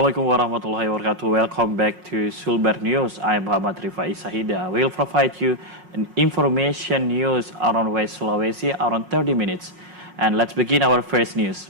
Assalamualaikum warahmatullahi wabarakatuh. Welcome back to Sulbar News. I'm Muhammad Rifai Sahida. We'll provide you an information news around West Sulawesi around 30 minutes. And let's begin our first news.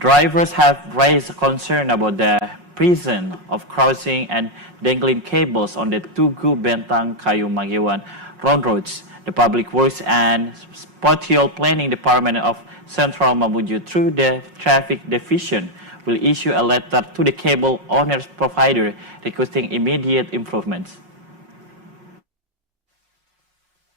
Drivers have raised concern about the presence of crossing and dangling cables on the Tugu Bentang Kayu Mangiwan roads. The Public Works and Spatial Planning Department of Central Mamuju, through the Traffic Division, will issue a letter to the cable owners provider requesting immediate improvements.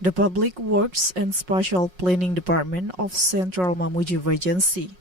The Public Works and Spatial Planning Department of Central Mamuju Regency,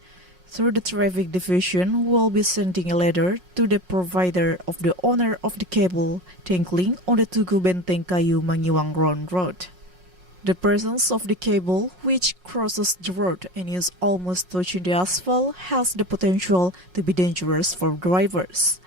through the Traffic Division, will be sending a letter to the provider of the owner of the cable dangling on the Tugu Benteng Kayu Mangiwang Road. The presence of the cable, which crosses the road and is almost touching the asphalt, has the potential to be dangerous for drivers.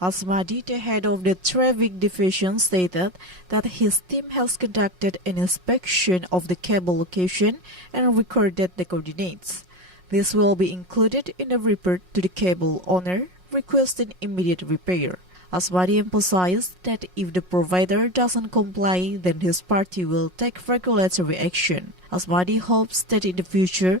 Asmadi, the head of the Traffic Division, stated that his team has conducted an inspection of the cable location and recorded the coordinates. This will be included in a report to the cable owner requesting immediate repair. Asmadi emphasized that if the provider doesn't comply, then his party will take regulatory action. Asmadi hopes that in the future,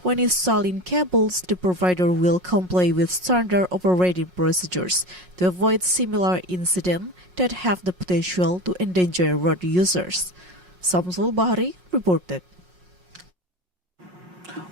when installing cables, the provider will comply with standard operating procedures to avoid similar incidents that have the potential to endanger road users. Sulbar reported.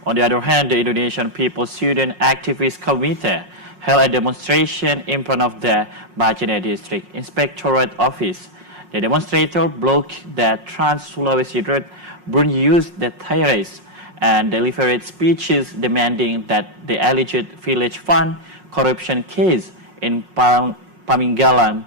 On the other hand, the Indonesian People's Student Activist Committee held a demonstration in front of the Bajene District Inspectorate Office. The demonstrators blocked the Trans-Sulawesi Road, burned used the terrace, and delivered speeches demanding that the alleged village fund corruption case in Paminggalan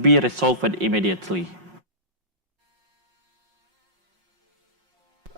be resolved immediately.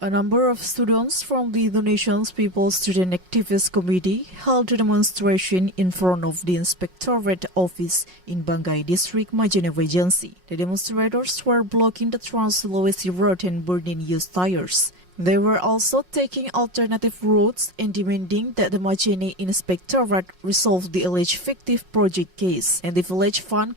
A number of students from the Indonesian People's Student Activist Committee held a demonstration in front of the Inspectorate Office in Bangai District, Majene Regency. The demonstrators were blocking the Trans-Sulawesi Road and burning used tires. They were also taking alternative routes and demanding that the Majene Inspectorate resolve the alleged fictive project case and the village fund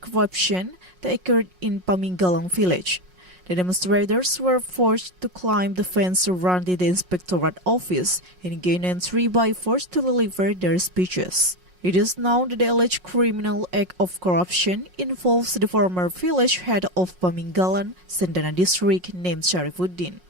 corruption that occurred in Paminggalan village. The demonstrators were forced to climb the fence surrounding the Inspectorate Office and gain entry by force to deliver their speeches. It is known that the alleged criminal act of corruption involves the former village head of Paminggalan, Sendana District, named Sharifuddin.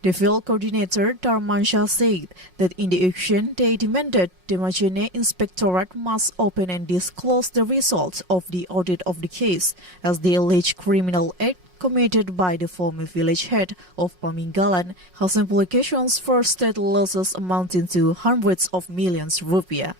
The field coordinator Darmansha said that in the action they demanded the Majene Inspectorate must open and disclose the results of the audit of the case, as the alleged criminal act committed by the former village head of Paminggalan has implications for state losses amounting to hundreds of millions rupiah.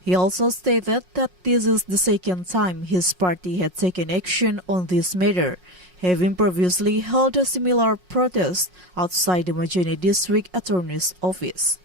He also stated that this is the second time his party had taken action on this matter, having previously held a similar protest outside the Majene District Attorney's Office.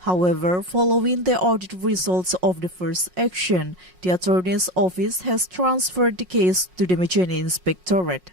However, following the audit results of the first action, the Attorney's Office has transferred the case to the Majene Inspectorate.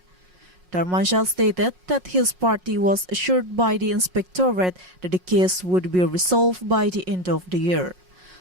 Darmansha stated that his party was assured by the Inspectorate that the case would be resolved by the end of the year.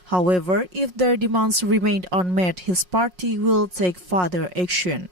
However, if their demands remained unmet, his party will take further action.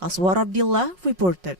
Aswar Abdullah reported.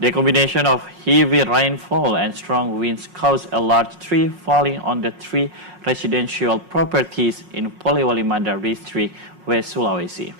The combination of heavy rainfall and strong winds caused a large tree falling on the three residential properties in Polewali Mandar District, West Sulawesi.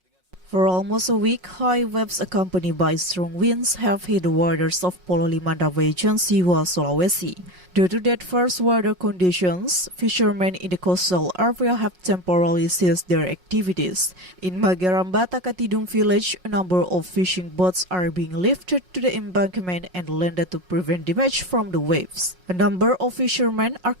For almost a week, high waves accompanied by strong winds have hit the waters of Polewali Mandar Regency, Sulawesi. Due to the adverse weather conditions, fishermen in the coastal area have temporarily ceased their activities. In Magaramba Takatidung village, a number of fishing boats are being lifted to the embankment and landed to prevent damage from the waves. A number of fishermen are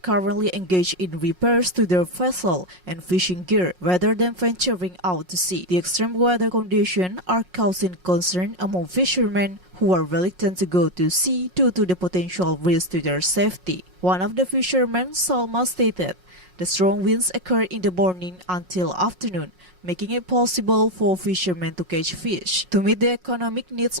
currently engaged in repairs to their vessel and fishing gear rather than venturing out to sea. The extreme weather conditions are causing concern among fishermen who are reluctant to go to sea due to the potential risk to their safety. One of the fishermen, Salma, stated The strong winds occurred in the morning until afternoon, making it possible for fishermen to catch fish. To meet the economic needs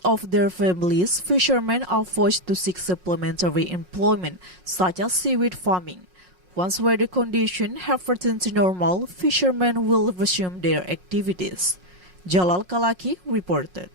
of their families, fishermen are forced to seek supplementary employment, such as seaweed farming. Once weather conditions have returned to normal, fishermen will resume their activities. Jalal Kalaki reported.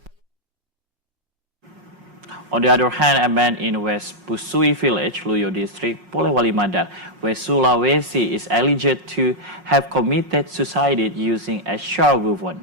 On the other hand, a man in West Pusui Village, Luyo District, Polewali Mandar, West Sulawesi, is alleged to have committed suicide using a sharp weapon.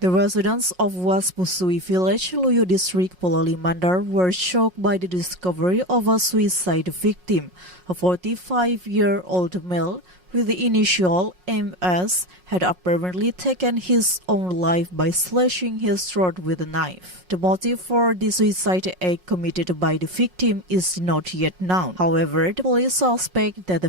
The residents of West Pusui Village, Luyo District, Polewali Mandar, were shocked by the discovery of a suicide victim, a 45-year-old male with the initial MS had apparently taken his own life by slashing his throat with a knife. The motive for the suicide act committed by the victim is not yet known. However, the police suspect that the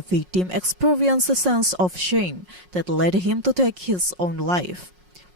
victim experienced a sense of shame that led him to take his own life.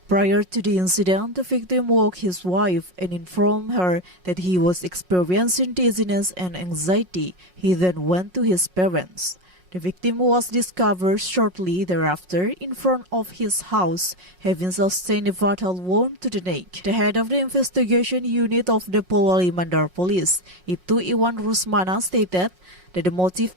Prior to the incident, the victim woke his wife and informed her that he was experiencing dizziness and anxiety. He then went to his parents. The victim was discovered shortly thereafter in front of his house, having sustained a fatal wound to the neck. The head of the investigation unit of the Polewali Mandar Police, Ibtu Iwan Rusmana, stated that the motive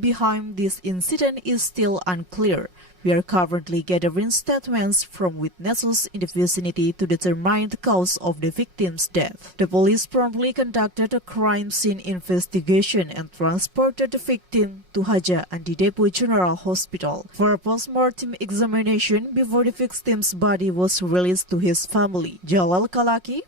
behind this incident is still unclear. We are currently gathering statements from witnesses in the vicinity to determine the cause of the victim's death. The police promptly conducted a crime scene investigation and transported the victim to Haja Andidepu General Hospital for a post-mortem examination before the victim's body was released to his family. Jalal Kalaki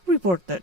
reported.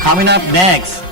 Coming up next,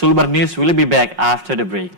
Sulbar News will be back after the break.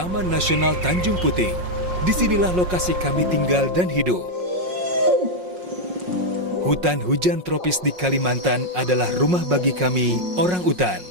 Taman Nasional Tanjung Puting. Disinilah lokasi kami tinggal dan hidup. Hutan hujan tropis di Kalimantan adalah rumah bagi kami, orang utan.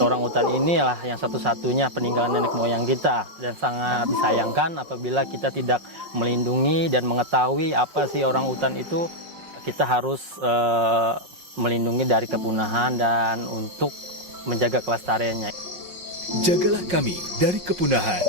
Orang utan inilah yang satu-satunya peninggalan nenek moyang kita, dan sangat disayangkan apabila kita tidak melindungi dan mengetahui apa sih orang utan itu. Kita harus melindungi dari kepunahan dan untuk menjaga kelestariannya. Jagalah kami dari kepunahan,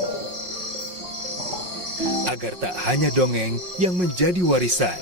agar tak hanya dongeng yang menjadi warisan.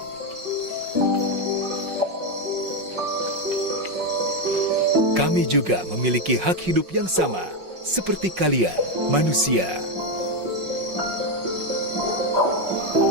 Kami juga memiliki hak hidup yang sama, seperti kalian, manusia.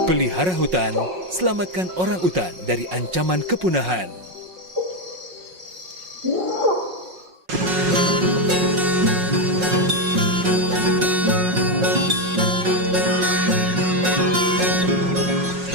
Pelihara hutan, selamatkan orang utan dari ancaman kepunahan.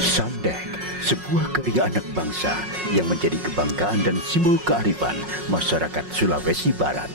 Sandek, sebuah karya anak bangsa yang menjadi kebanggaan dan simbol kearifan masyarakat Sulawesi Barat.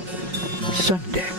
Sandek,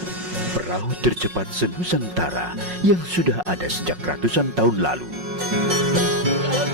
perahu tercepat senusantara yang sudah ada sejak ratusan tahun lalu.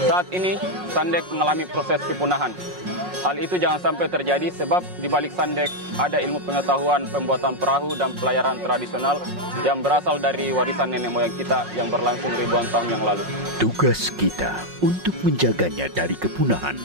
Saat ini, Sandek mengalami proses kepunahan. Hal itu jangan sampai terjadi sebab di balik Sandek ada ilmu pengetahuan pembuatan perahu dan pelayaran tradisional yang berasal dari warisan nenek moyang kita yang berlangsung ribuan tahun yang lalu. Tugas kita untuk menjaganya dari kepunahan.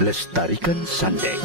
Lestarikan Sandek.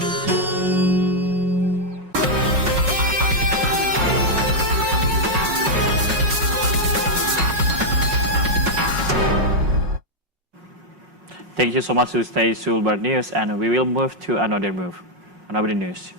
Thank you so much to stay Sulbar News, and we will move to another news.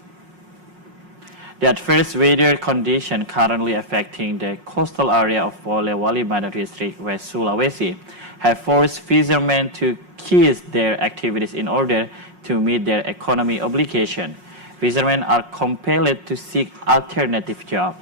The adverse weather condition currently affecting the coastal area of Polewali Mandar District, West Sulawesi, have forced fishermen to cease their activities in order to meet their economy obligation. Fishermen are compelled to seek alternative jobs.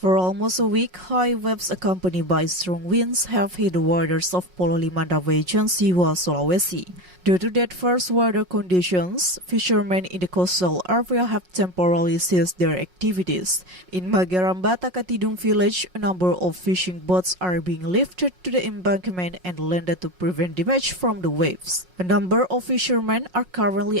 For almost a week, high waves accompanied by strong winds have hit the waters of Polewali region, Siwa, Sulawesi. Due to the adverse weather conditions, fishermen in the coastal area have temporarily ceased their activities. In Magarambata Katidung village, a number of fishing boats are being lifted to the embankment and landed to prevent damage from the waves. A number of fishermen are currently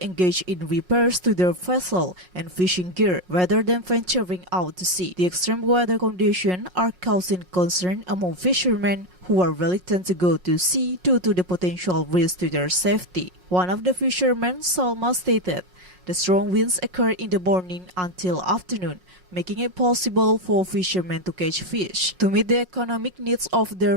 engaged in repairs to their vessel and fishing gear rather than venturing out to sea. The extreme weather conditions are causing concern among fishermen who are reluctant to go to sea due to the potential risk to their safety. One of the fishermen, Salma, stated the strong winds occurred in the morning until afternoon, making it possible for fishermen to catch fish. To meet the economic needs of their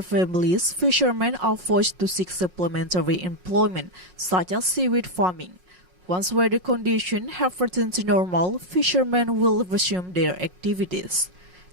families, fishermen are forced to seek supplementary employment, such as seaweed farming. Once weather conditions have returned to normal, fishermen will resume their activities.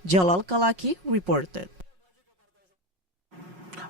Jalal Kalaki reported.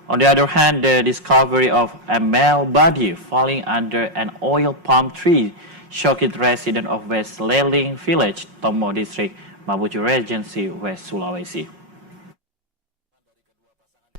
On the other hand, the discovery of a male body falling under an oil palm tree shocked residents of West Leling Village, Tomo District, Mamuju Regency, West Sulawesi.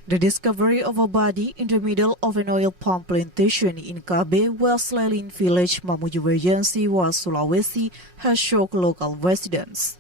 The discovery of a body in the middle of an oil palm plantation in Kabe, West Leling Village, Mamuju Regency, West Sulawesi, has shocked local residents.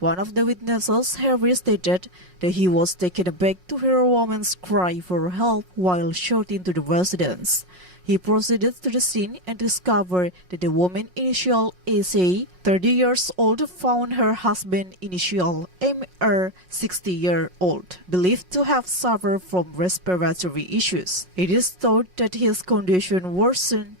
One of the witnesses, Harry, stated that he was taken aback to hear a woman's cry for help while shouting to the residents. He proceeded to the scene and discovered that the woman, initial SA, 30 years old, found her husband, initial MR, 60-year-old, believed to have suffered from respiratory issues. It is thought that his condition worsened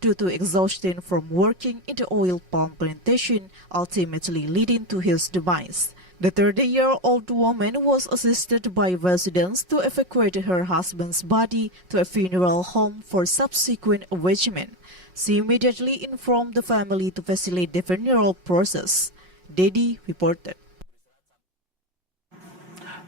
due to exhaustion from working in the oil palm plantation, ultimately leading to his demise. The 30-year-old woman was assisted by residents to evacuate her husband's body to a funeral home for subsequent arrangement. She immediately informed the family to facilitate the funeral process. Dedi reported.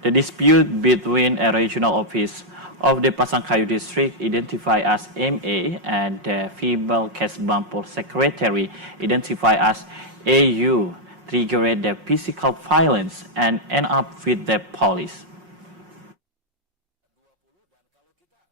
The dispute between a regional office of the Pasangkayu district identified as MA and the female Kesbangpol secretary identified as AU triggered the physical violence and end up with the police.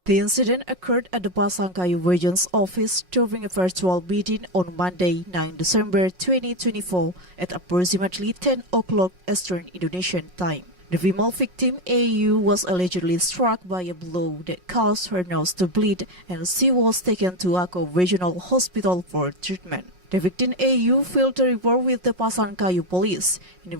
The incident occurred at the Pasangkayu Region's office during a virtual meeting on Monday, 9 December 2024 at approximately 10 o'clock Eastern Indonesian time. The female victim, AU, was allegedly struck by a blow that caused her nose to bleed, and she was taken to Ako Regional Hospital for treatment. The victim, AU, filed a report with the Pasangkayu police. In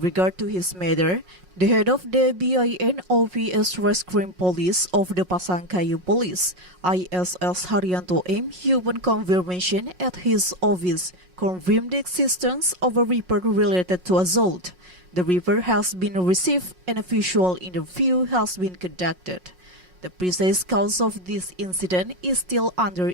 regard to his matter, the head of the BIN OPS Rescue Police of the Pasangkayu Police, ISS Haryanto M, human confirmation at his office, confirmed the existence of a report related to assault. The report has been received and a visual interview has been conducted. The precise cause of this incident is still under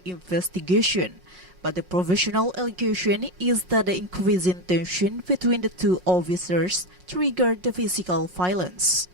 investigation, but the professional allegation is that the increasing tension between the two officers triggered the physical violence.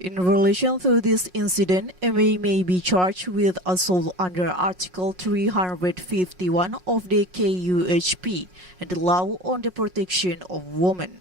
In relation to this incident, MA may be charged with assault under Article 351 of the KUHP and the Law on the Protection of Women.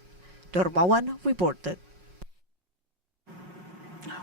Darmawan reported.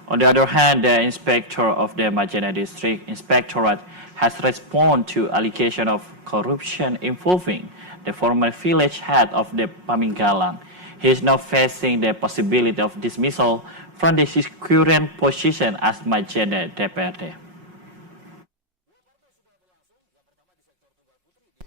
On the other hand, the inspector of the Majene District Inspectorate has responded to allegation of corruption involving the former village head of the Paminggalang. He is now facing the possibility of dismissal from his current position as Majene DPRD.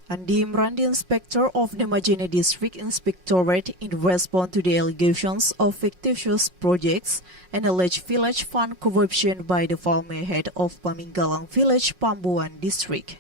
Andi Imran, the inspector of the Majene District Inspectorate, in response to the allegations of fictitious projects and alleged village fund corruption by the former head of Paminggalang Village, Pambuan District.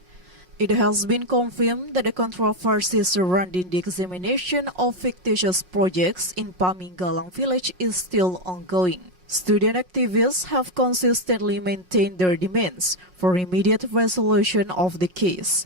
It has been confirmed that the controversy surrounding the examination of fictitious projects in Paminggalang Village is still ongoing. Student activists have consistently maintained their demands for immediate resolution of the case.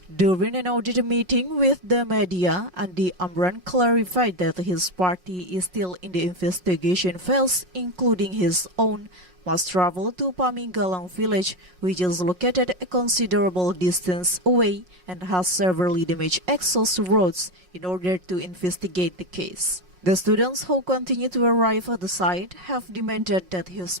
During an audit meeting with the media, Andi Imran clarified that his party is still in the investigation phase, including his own must travel to Paminggalang Village, which is located a considerable distance away and has severely damaged access roads, in order to investigate the case. The students who continue to arrive at the site have demanded that his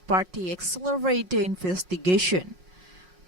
party accelerate the investigation.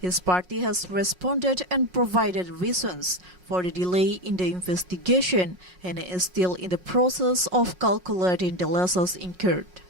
His party has responded and provided reasons for the delay in the investigation and is still in the process of calculating the losses incurred.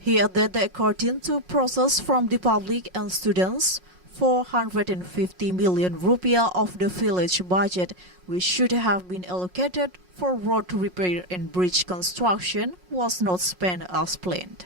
He added that according to process from the public and students, 450 million rupiah of the village budget, which should have been allocated for road repair and bridge construction, was not spent as planned.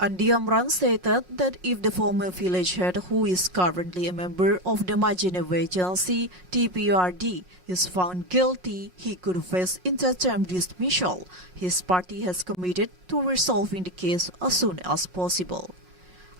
Andi Imran stated that if the former village head, who is currently a member of the Majene Agency TVRI, is found guilty, he could face interim dismissal. His party has committed to resolving the case as soon as possible.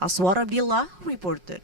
Aswar Abdillah reported.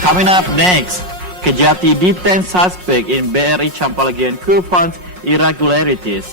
Coming up next, Kejati detained suspect in BRI Campalagian coup funds irregularities.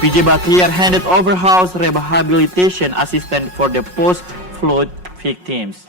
PJ Bahtiar handed over house rehabilitation assistant for the post-flood victims.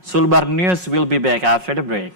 Sulbar News will be back after the break.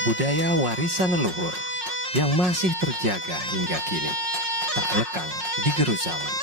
Budaya warisan leluhur yang masih terjaga hingga kini, tak lekang di gerus zaman.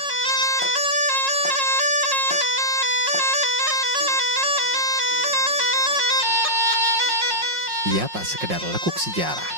Ia tak sekedar lekuk sejarah,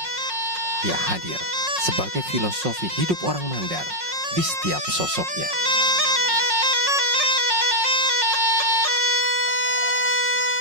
ia hadir sebagai filosofi hidup orang Mandar di setiap sosoknya.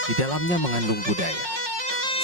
Di dalamnya mengandung budaya,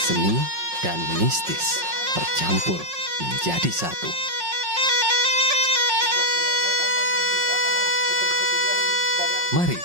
seni, dan mistis tercampur menjadi satu. Mari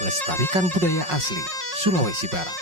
lestarikan budaya asli Sulawesi Barat.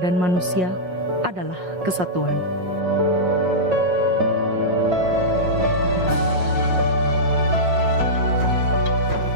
alam dan manusia adalah kesatuan.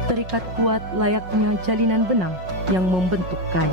Terikat kuat layaknya jalinan benang yang membentuk kain.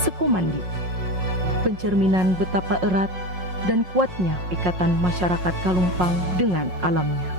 Sekumandi, pencerminan betapa erat dan kuatnya ikatan masyarakat Kalumpang dengan alamnya.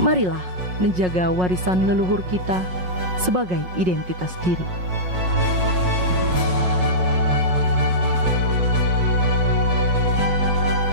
Marilah menjaga warisan leluhur kita sebagai identitas diri.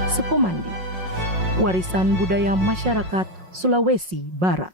Sekumandi, warisan budaya masyarakat Sulawesi Barat.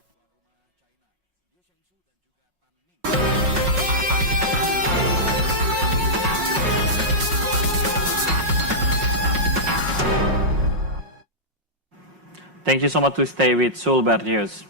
Thank you so much to stay with Sulbar News.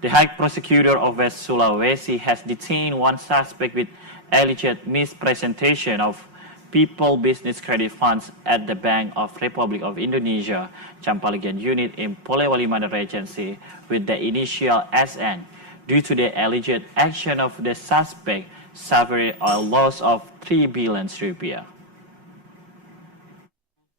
The High Prosecutor of West Sulawesi has detained one suspect with alleged mispresentation of people business credit funds at the Bank of Republic of Indonesia Campalagian unit in Polewali Mandar Regency with the initial SN due to the alleged action of the suspect suffering a loss of 3 billion rupiah.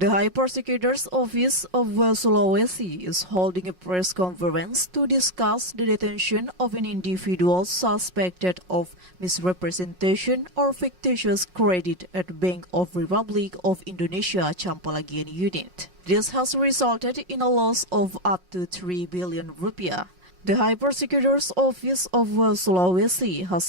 The High Prosecutor's Office of Sulawesi is holding a press conference to discuss the detention of an individual suspected of misrepresentation or fictitious credit at Bank of Republic of Indonesia Campalagian unit. This has resulted in a loss of up to 3 billion rupiah. The High Prosecutor's Office of Sulawesi has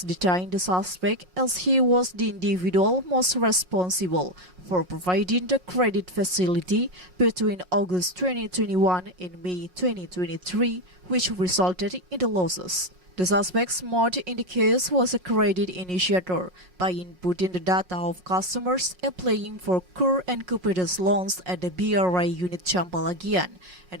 detained the suspect as he was the individual most responsible for providing the credit facility between August 2021 and May 2023, which resulted in the losses. The suspect's mode in the case was a credit initiator by inputting the data of customers applying for KUR and Kupedes loans at the TVRI unit Campalagian, and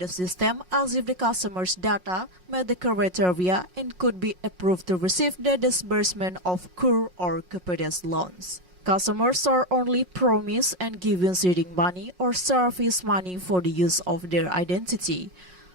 the system as if the customer's data met the criteria and could be approved to receive the disbursement of KUR or Kupedes loans. Customers are only promised and given seeding money or service money for the use of their identity.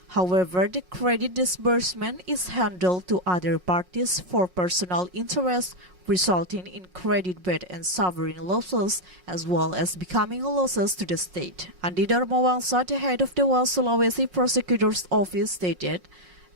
However, the credit disbursement is handled to other parties for personal interest, resulting in credit bad and sovereign losses, as well as becoming losses to the state. Andi Darmawangsa, the head of the West Sulawesi Prosecutor's Office, stated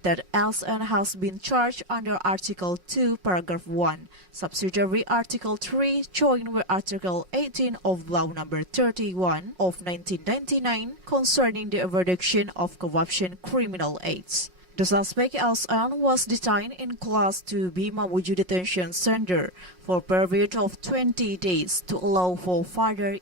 that SN has been charged under Article 2, Paragraph 1, Subsidiary Article 3, joined with Article 18 of Law Number 31 of 1999 concerning the eradication of corruption criminal acts. The suspect SN was detained in Class 2B Mamuju Detention Center for a period of 20 days to allow for further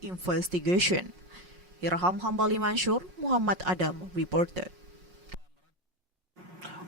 investigation. Irham Hambali Mansur, Muhammad Adam reported.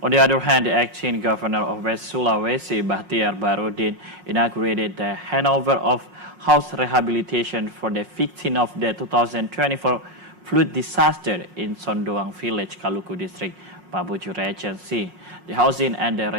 On the other hand, the acting governor of West Sulawesi, Bahtiar Barudin, inaugurated the handover of house rehabilitation for the victim of the 2024 flood disaster in Sondoang Village, Kaluku District, Mamuju Regency. The Housing and the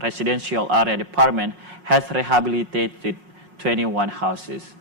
Residential Area Department has rehabilitated 21 houses.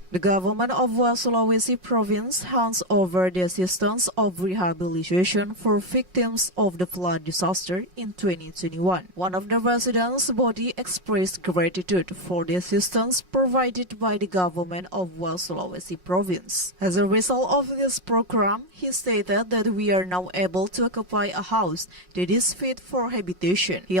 The government of West Sulawesi Province hands over the assistance of rehabilitation for victims of the flood disaster in 2021. One of the residents' body expressed gratitude for the assistance provided by the government of West Sulawesi Province. As a result of this program, he stated that we are now able to occupy a house that is fit for habitation. He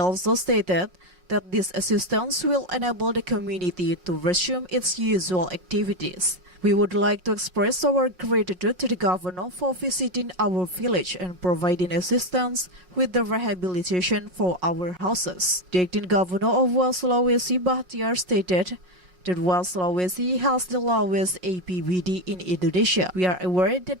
also stated that this assistance will enable the community to resume its usual activities. We would like to express our gratitude to the governor for visiting our village and providing assistance with the rehabilitation for our houses. The acting governor of West Sulawesi, Bahtiar, stated that West Sulawesi has the lowest APBD in Indonesia. We are aware that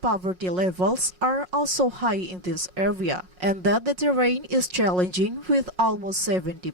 poverty levels are also high in this area and that the terrain is challenging with almost 70%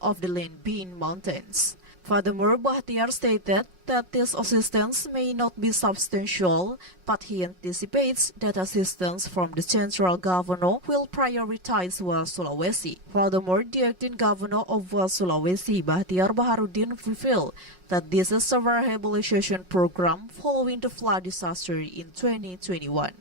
of the land being mountains. Furthermore, Bahtiar stated that this assistance may not be substantial, but he anticipates that assistance from the central governor will prioritize West Sulawesi. Furthermore, the acting governor of West Sulawesi, Bahtiar Baharudin, revealed that this is a rehabilitation program following the flood disaster in 2021.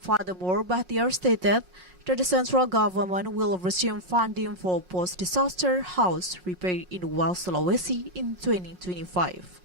Furthermore, Bahtiar stated that the central government will resume funding for post-disaster house repair in West Sulawesi in 2025.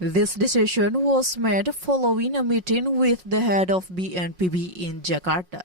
This decision was made following a meeting with the head of BNPB in Jakarta.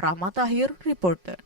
Rahmat Tahir reported.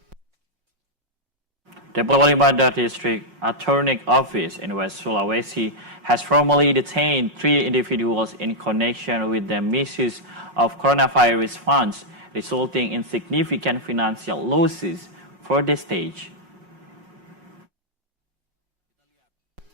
The Polewali Mandar District Attorney Office in West Sulawesi has formally detained 3 individuals in connection with the misuse of coronavirus funds, resulting in significant financial losses for the state.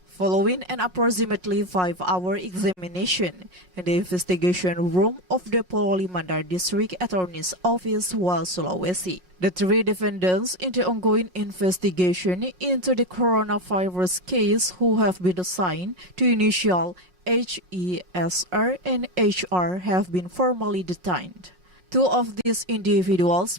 Following an approximately 5-hour examination in the investigation room of the Polewali Mandar District Attorney's Office, West Sulawesi, the 3 defendants in the ongoing investigation into the coronavirus case who have been assigned to initial HESR and HR have been formally detained. 2 of these individuals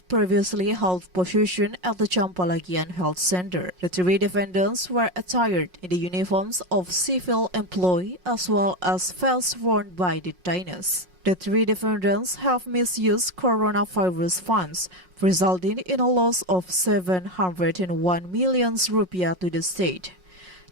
previously held position at the Champalagian Health Center. The 3 defendants were attired in the uniforms of civil employee as well as vests worn by detainees. The 3 defendants have misused coronavirus funds, resulting in a loss of 701 million rupiah to the state.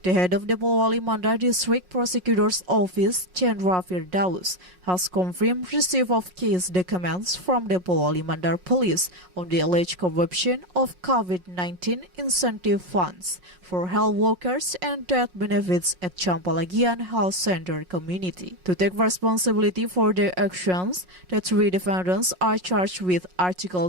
The head of the Polewali Mandar District Prosecutor's Office, Chandra Firdaus, has confirmed receipt of case documents from the Polewali Mandar Police on the alleged corruption of COVID-19 incentive funds for health workers and death benefits at Champalagian Health Center community. To take responsibility for their actions, the 3 defendants are charged with Article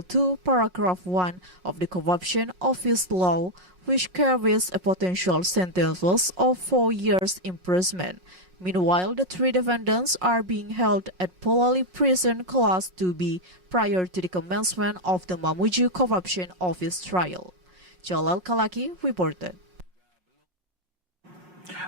2, Paragraph 1 of the Corruption Office Law, which carries a potential sentence of 4 years imprisonment. Meanwhile, the 3 defendants are being held at Polewali Prison Class 2B prior to the commencement of the Mamuju Corruption Office trial. Jalal Kalaki reported.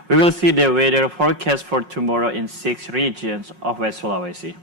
We will see the weather forecast for tomorrow in 6 regions of West Sulawesi.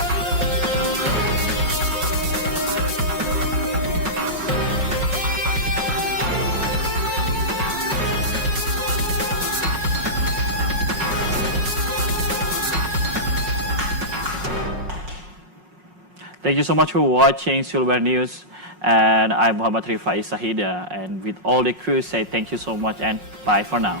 Thank you so much for watching Sulbar News, and I'm Muhammad Rifai Sahida, and with all the crew say thank you so much and bye for now.